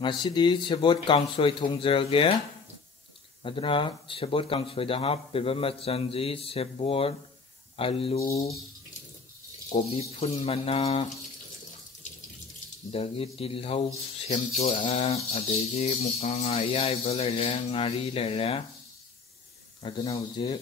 ngasi sebot kangsoi thongjarage aduna sebot kangsoi da happiba machanji sebot alu kobi phun mana dagi tilhau semto adegi mukanga yaiba lere ngari lere aduna uje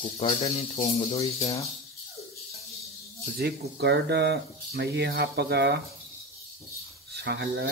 cooker da ni thonggodorisa uje cooker da mahi hapaga sahala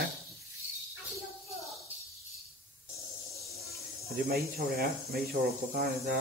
uje mahi chorokpa kanada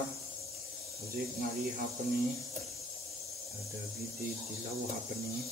uje ngari hapani adagi tilhau hapani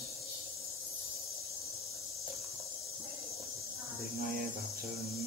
ngaya bapchani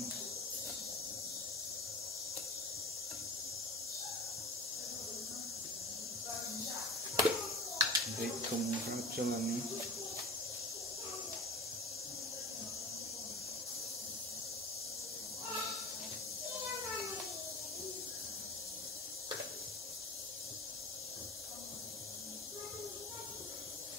thum bapchani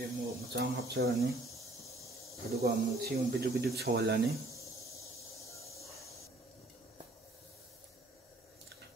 demo macang hapchani aduga siung biduk sawalani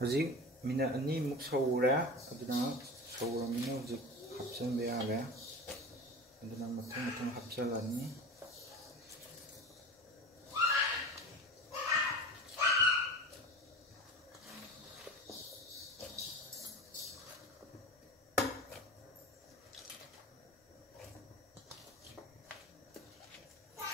haji mina ani muk sawura aduna sawura mina haji hapsan be aga aduna mathang hapsalani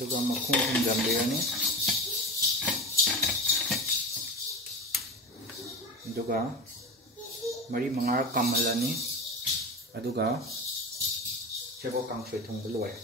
aduga makhung jamlegani aduga mari mangar kamalani aduga sebot kangsoi thongba loy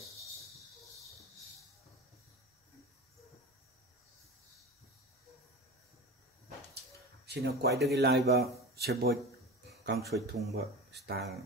sina kwaidagi laiba sebot kangsoi thongba style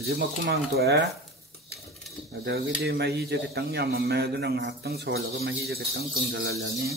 Jadi makumang to ada gede mahi je ketang yam me aduna ngaktang sol ga mahi je ketang tung jalalani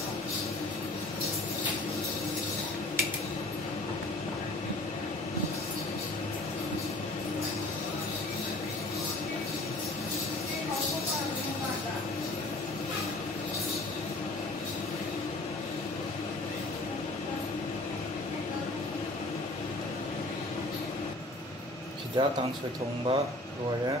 Kita kangsoi thongba loire